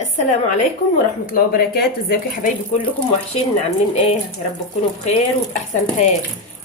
السلام عليكم ورحمة الله وبركاته. ازيكم يا حبايبي كلكم؟ وحشين، عاملين ايه؟ يا رب تكونوا بخير وبأحسن حال.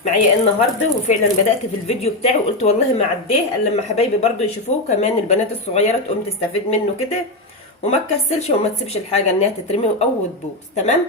معايا النهارده وفعلا بدأت في الفيديو بتاعي وقلت والله ما عديه الا لما حبايبي برضو يشوفوه، كمان البنات الصغيرة تقوم تستفيد منه كده وما تكسلش وما تسيبش الحاجة انها تترمي او تبوظ. تمام.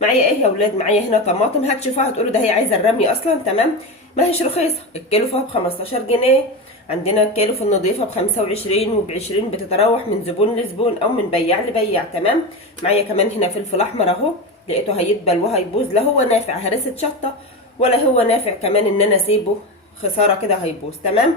معايا ايه يا اولاد؟ معايا هنا طماطم، هتشوفوها هتقولوا ده هي عايزة الرمي اصلا. تمام. ما هيش رخيصة، الكيلو فيها ب15 جنيه. عندنا الكيلو في النظيفة ب25 وب20، بتتراوح من زبون لزبون أو من بياع لبياع. تمام. معايا كمان هنا فلفل أحمر أهو، لقيته هيدبل وهيبوظ، لا هو نافع هرسة شطة ولا هو نافع كمان إن أنا أسيبه خسارة كده هيبوظ. تمام.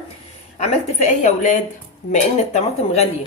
عملت في إيه يا ولاد؟ بما إن الطماطم غالية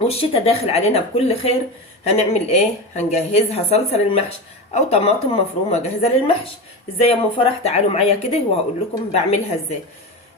والشتا داخل علينا بكل خير، هنعمل ايه؟ هنجهزها صلصه للمحشي او طماطم مفرومه جاهزه للمحشي. ازاي يا ام فرح؟ تعالوا معايا كده وهقول لكم بعملها ازاي.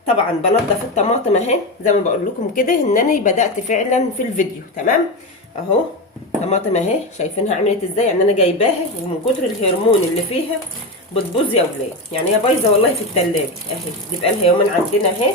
طبعا بنضف الطماطم اهي زي ما بقول لكم كده، انني بدات فعلا في الفيديو. تمام. اهو طماطم اهي، شايفينها عملت ازاي؟ يعني انا جايباها ومن كتر الهرمون اللي فيها بتبوظ يا ولاد، يعني هي بايظه والله في التلاجة اهي، دي بقالها يومين عندنا اهي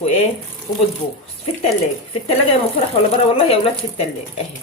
وايه وبتبوظ في التلاجة. في التلاجة يا ام فرح ولا بره؟ والله يا اولاد في التلاجة اهي.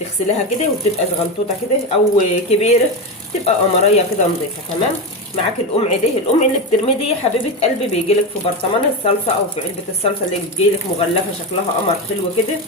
تغسليها كده وبتبقى صغنطوطه كده او كبيره، تبقى قمريه كده نضيفه. تمام. معاك القمع ده، القمع اللي بترميه دي يا حبيبه قلبي بيجيلك في برطمان الصلصه او في علبه الصلصه اللي بتجيلك مغلفه شكلها قمر حلو كده،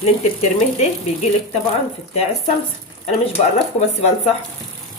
اللي انت بترميه ده بيجيلك طبعا في بتاع الصلصه. انا مش بقرفكم بس بنصحكم.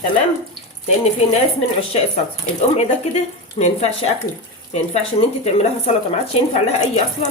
تمام. لان في ناس من عشاق الصلصه، القمع ده كده ما ينفعش اكل، ما ينفعش ان انت تعملها سلطه، ما عادش ينفع لها اي اصلا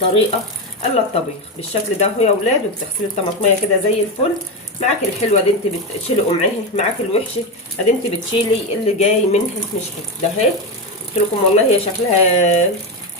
طريقه الا الطبيخ بالشكل ده اهو يا اولاد. وبتغسلي الطماطميه كده زي الفل. معاك الحلوه دي انت بتشيلي قمعها، معاك الوحشه ادي انت بتشيلي اللي جاي منها مش حلو ده اهي. قلت لكم والله هي شكلها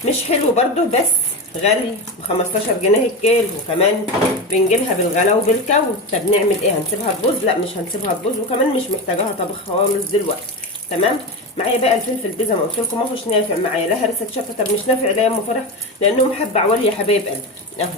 مش حلو برده، بس غالي ب15 جنيه الكيلو، وكمان بنجيبها بالغلا وبالكو. طب نعمل ايه؟ هنسيبها تبوظ؟ لا مش هنسيبها تبوظ، وكمان مش محتاجاها طبخ خالص دلوقتي. تمام. معايا بقى الفلفل ده زي ما قلت لكم ما هوش نافع معايا، لا هرسه شطه. طب مش نافع ليه يا ام فرح؟ لانه محب عوالي يا حبايب قلبي اهو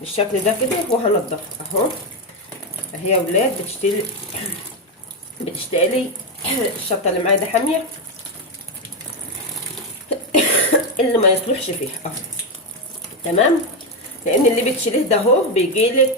بالشكل ده كده. وهنضفها اهو اهي يا ولاد. بتشتقلي الشطه اللي معايا ده حاميه اللي ما يصلحش فيها اهو. تمام. لان اللي بتشيليه ده اهو بيجيلك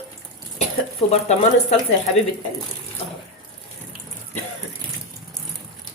في برطمان الصلصه يا حبيبه قلبي اهو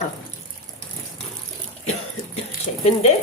اهو. شايفين ده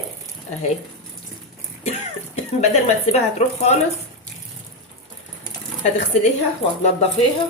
اهي. بدل ما تسيبها تروح خالص هتغسليها وهتنضفيها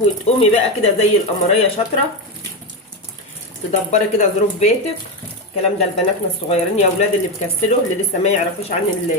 وتقومي بقى كده زي القمريه شاطره تدبري كده ظروف بيتك. الكلام ده لبناتنا الصغيرين يا اولاد اللي بكسلوا، اللي لسه ما يعرفوش عن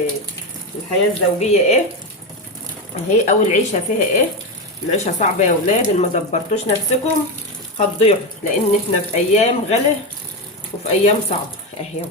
الحياه الزوجيه ايه اهي، او العيشه فيها ايه. العيشه صعبه يا اولاد، اللي ما دبرتوش نفسكم هتضيعوا، لان احنا في ايام غلا وفي ايام صعبه اهي.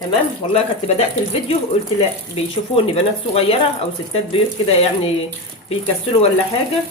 تمام. والله كنت بدات الفيديو قلت لا بيشوفوني بنات صغيره او ستات بيوت كده يعني بيكسلوا ولا حاجه،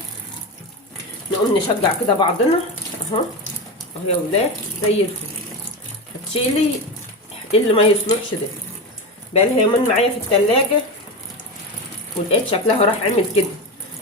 نقوم نشجع كده بعضنا اهو اهو يا ولاد زي الفل. هتشيلي اللي ما يصلحش ده، بقالها يومين معايا في التلاجة ولقيت شكلها راح عمل كده،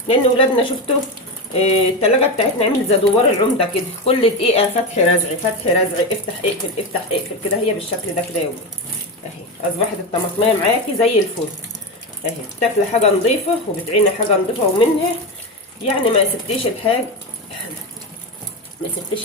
لان ولادنا شفتوا التلاجة بتاعتنا عمل زي دوار العمدة كده، كل دقيقة فتح رزع فتح رزع، افتح اقفل افتح اقفل كده، هي بالشكل ده كده يا ولاد اهي. اصبحت الطماطمية معاكي زي الفل اهي، بتاكلي حاجة نظيفة وبتعيني حاجة نظيفة، ومنها يعني ما سبتيش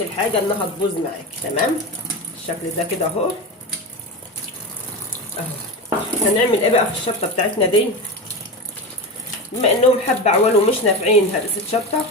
الحاجة انها تبوظ معاكي. تمام. الشكل ده كده اهو اهو. هنعمل ايه بقى في الشطه بتاعتنا دي؟ بما انهم حبه عوال ومش نافعين هرسه شطه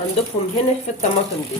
هنضيفهم هنا في الطماطم دي،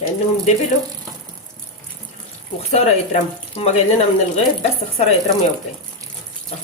لانهم دبلوا وخساره يترموا، هما جايين لنا من الغيط بس خساره يترموا يا ولاد اهو.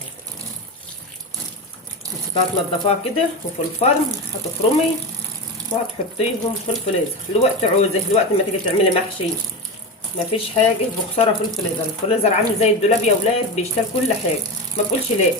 هتنضفوها كده وفي الفرن هتفرمي وهتحطيهم في الفريزر لوقت عوزه، لوقت ما تيجي تعملي محشي مفيش حاجه بخساره في الفريزر. الفريزر عامل زي الدولاب يا ولاد، بيشتغل كل حاجه ما تقولش لا،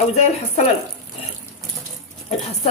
او زي الحصاله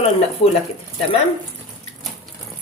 المقفوله كده. تمام.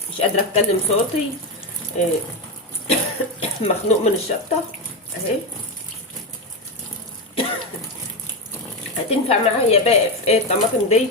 مش قادره اتكلم صوتي مخنوق من الشطه اهي. هتنفع معايا بقى في ايه الطماطم دي؟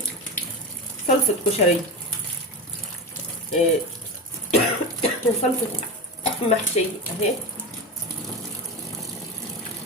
صلصه كشري، صلصه محشي اهي،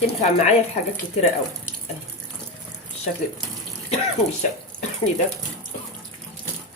تنفع معايا في حاجات كتيره قوي اهي. بالشكل ده. بالشكل ده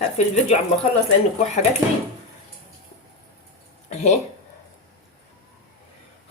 هقفل الفيديو عم اخلص لان الكحه جات لي اهي.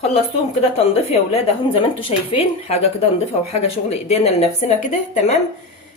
خلصتهم كده تنظيف يا ولاد اهم زي ما انتم شايفين، حاجه كده نضيفه وحاجه شغل ايدينا لنفسنا كده تمام.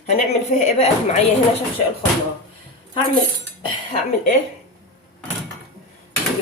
هنعمل فيها ايه بقى؟ معايا هنا شفشق الخلاط. هعمل ايه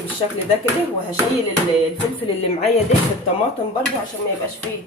بالشكل ده كده، وهشيل الفلفل اللي معايا ده في الطماطم برده عشان ما يبقاش فيه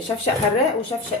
شفشق حراق وشفشق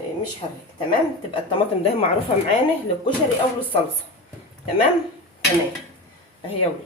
مش حراق تمام. تبقى الطماطم ده معروفه معانا للكشري او للصلصه تمام اهي يا ولاد،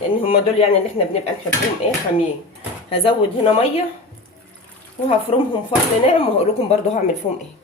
لان هما دول يعني اللي احنا بنبقى نحبهم حاميين. هزود هنا ميه وهفرمهم فرم ناعم وهقول لكم برده هعمل فيهم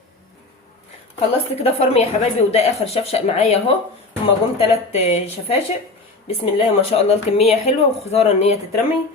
خلصت كده فرم يا حبايبي، وده اخر شفشق معايا اهو. هما جم 3 شفاشق بسم الله ما شاء الله. الكميه حلوه وخساره ان هي تترمي،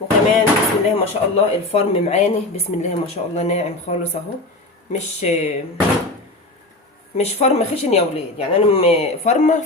وكمان بسم الله ما شاء الله الفرم معانا بسم الله ما شاء الله ناعم خالص اهو. مش فرم خشن يا ولاد، يعني انا فرمه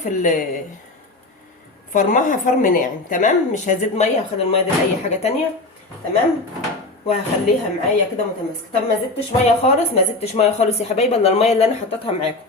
فرمها فرم ناعم تمام. مش هزيد ميه، هخلي الميه دي لاي حاجه تانية تمام، وهخليها معايا كده متماسكه. طب ما زدتش ميه خالص يا حبايبي الا الميه اللي انا حطيتها معاكم.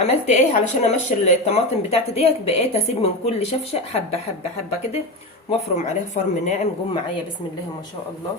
عملت ايه علشان امشي الطماطم بتاعتي ديت؟ بقيت اسيب من كل شفشق حبه حبه حبه كده وافرم عليها فرم ناعم. جم معايا بسم الله ما شاء الله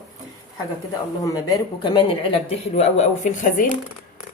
حاجه كده اللهم بارك. وكمان العلب دي حلوه قوي قوي في الخزين،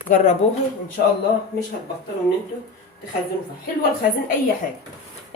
جربوها ان شاء الله مش هتبطلوا ان انتوا تخزنوا فيها. حلوه الخزين اي حاجه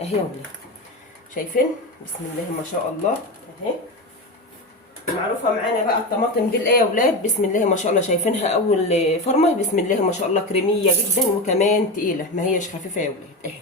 اهي يا ولاد شايفين بسم الله ما شاء الله اهي. معروفه معانا بقى الطماطم دي يا ولاد بسم الله ما شاء الله. شايفينها اول فرمه بسم الله ما شاء الله كريميه جدا وكمان تقيله، ما هيش خفيفه يا ولاد اهي.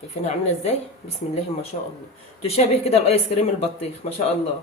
شايفينها عامله ازاي بسم الله ما شاء الله، تشابه كده الايس كريم البطيخ ما شاء الله.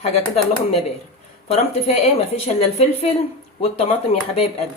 حاجه كده اللهم بارك. فرمت فيها ما فيش الا الفلفل والطماطم يا حبايب قلبي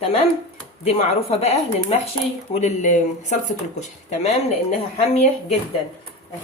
تمام. دي معروفه بقى للمحشي وللصلصه الكشري تمام، لانها حاميه جدا اهي.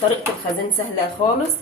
طريقه الخزان سهله خالص،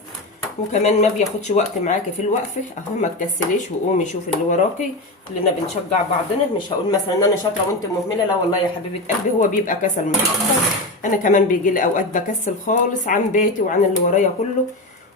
وكمان ما بياخدش وقت معاكي في الوقفه اهو. ما تكسليش وقومي شوفي اللي وراكي، كلنا بنشجع بعضنا. مش هقول مثلا ان انا شاطره وانت مهمله، لا والله يا حبيبه قلبي هو بيبقى كسل مش اكتر. انا كمان بيجي لي اوقات بكسل خالص عن بيتي وعن اللي ورايا كله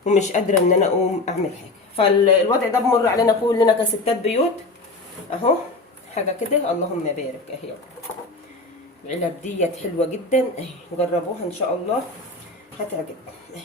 ومش قادره ان انا اقوم اعمل حاجه. فالوضع ده بمر علينا كلنا كستات بيوت اهو. حاجه كده اللهم بارك اهي. العلب ديت حلوه جدا اهي، جربوها ان شاء الله هتعجبكم اهي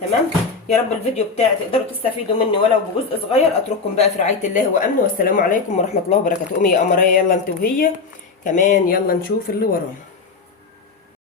تمام. يا رب الفيديو بتاعي تقدروا تستفيدوا مني ولو بجزء صغير. اترككم بقى في رعايه الله وامنه، والسلام عليكم ورحمه الله وبركاته. قومي يا قمريه يلا انت وهي كمان، يلا نشوف اللي ورانا.